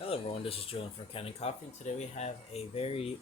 Hello everyone, this is Julian from Kanen Coffee, and today we have a very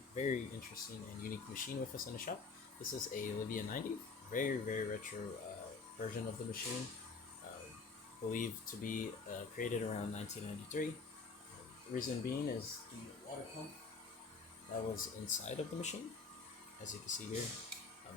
interesting and unique machine with us in the shop. This is a Livia 90, very retro version of the machine, believed to be created around 1993. Reason being is the water pump that was inside of the machine, as you can see here,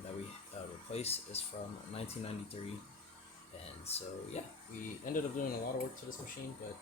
that we replaced is from 1993. And so, yeah, we ended up doing a lot of work to this machine, but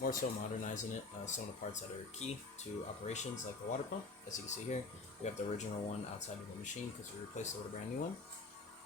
more so modernizing it. Some of the parts that are key to operations, like the water pump, as you can see here, we have the original one outside of the machine because we replaced it with a brand new one.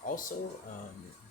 Also,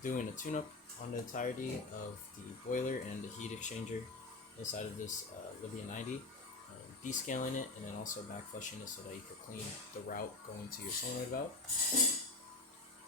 doing a tune-up on the entirety of the boiler and the heat exchanger inside of this Livia 90, descaling it, and then also back flushing it so that you could clean the route going to your solenoid valve.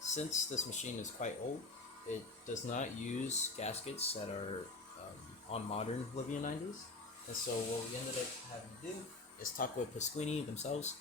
Since this machine is quite old, it does not use gaskets that are on modern Livia 90s. And so what we ended up having to do is talk with Pasquini themselves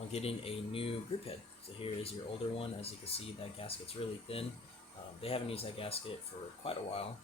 on getting a new group head. So here is your older one. As you can see, that gasket's really thin. They haven't used that gasket for quite a while,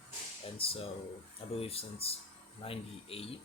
and so I believe since 98,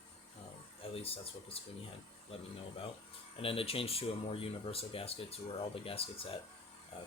at least that's what Pasquini had let me know about. And then they changed to a more universal gasket to where all the gaskets that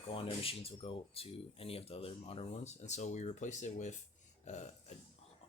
go on their machines will go to any of the other modern ones. And so we replaced it with a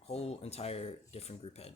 whole entire different group head.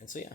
And so, yeah,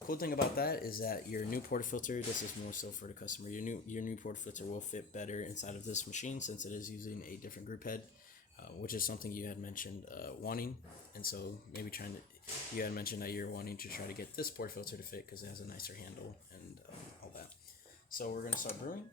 cool thing about that is that your new portafilter, this is more so for the customer, your new portafilter will fit better inside of this machine since it is using a different group head, which is something you had mentioned wanting. And so maybe you had mentioned that you're wanting to try to get this portafilter to fit because it has a nicer handle and all that. So we're going to start brewing.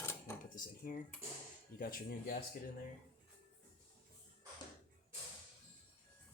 I'm going to put this in here. You got your new gasket in there.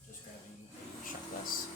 Just grabbing a shot glass.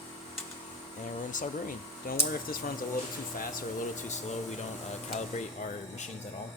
And we're going to start brewing. Don't worry if this runs a little too fast or a little too slow. We don't calibrate our machines at all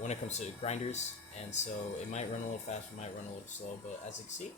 when it comes to grinders. And so it might run a little fast, it might run a little slow. But as you can see,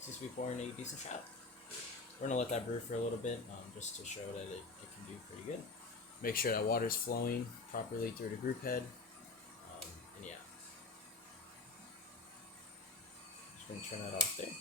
since we pour in a decent shot, we're going to let that brew for a little bit just to show that it can do pretty good. Make sure that water's flowing properly through the group head. And yeah. Just going to turn that off there.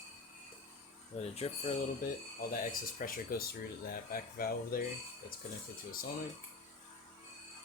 Let it drip for a little bit. All that excess pressure goes through that back valve there that's connected to a solenoid.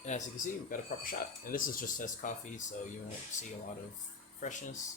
And as you can see, we've got a proper shot. And this is just test coffee, so you won't see a lot of freshness,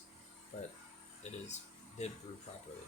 but it did brew properly.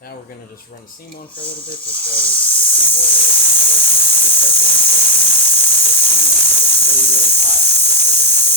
Now we're going to just run the steam on for a little bit to show the steam boiler is going to be working. Be careful when pushing the steam on. If it's really hot, this isn't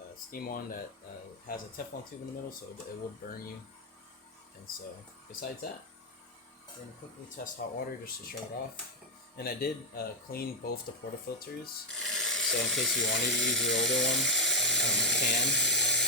a steam on that has a Teflon tube in the middle, so it will burn you. And so, besides that, we're going to quickly test hot water just to show it off. And I did clean both the portafilters, so in case you wanted to use your older one, you can.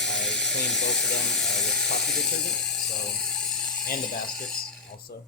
I cleaned both of them with coffee detergent, and the baskets also.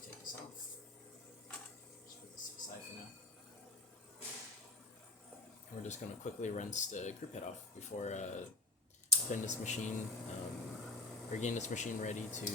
Take this off. Just put this aside for now. We're just going to quickly rinse the group head off before putting this machine, or getting this machine ready to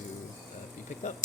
be picked up.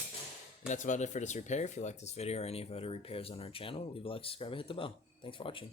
And that's about it for this repair. If you like this video or any of the other repairs on our channel, leave a like, subscribe, and hit the bell. Thanks for watching.